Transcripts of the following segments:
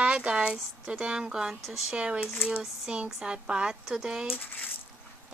Hi guys, today I'm going to share with you things I bought today,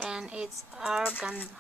and it's Argan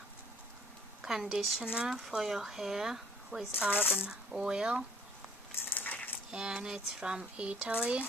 conditioner for your hair with argan oil, and it's from Italy.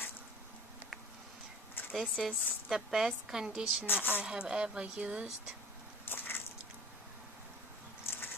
This is the best conditioner I have ever used.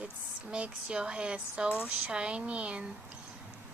It makes your hair so shiny and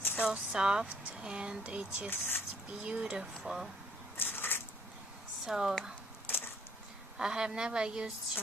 so soft, and it's just beautiful. So I have never used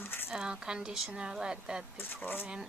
conditioner like that before, and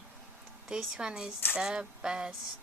this one is the best.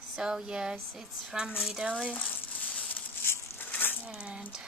So yes, it's from Italy, and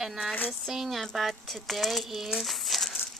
another thing I bought today is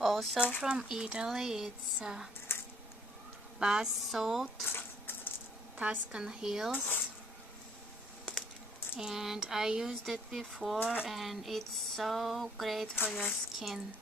also from Italy. It's bath salt, Tuscan Hills, and I used it before, and it's so great for your skin.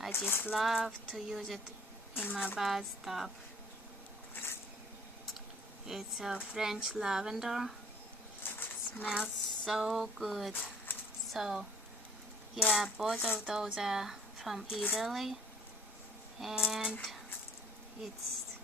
I just love to use it in my bathtub. It's a French lavender. Smells so good. So yeah, both of those are from Italy, and it's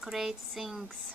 great things.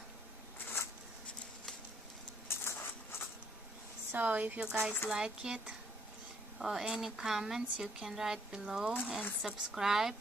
So if you guys like it or any comments, you can write below and subscribe.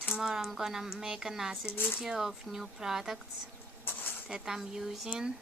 Tomorrow I'm gonna make another video of new products that I'm using,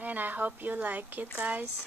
and I hope you like it, guys.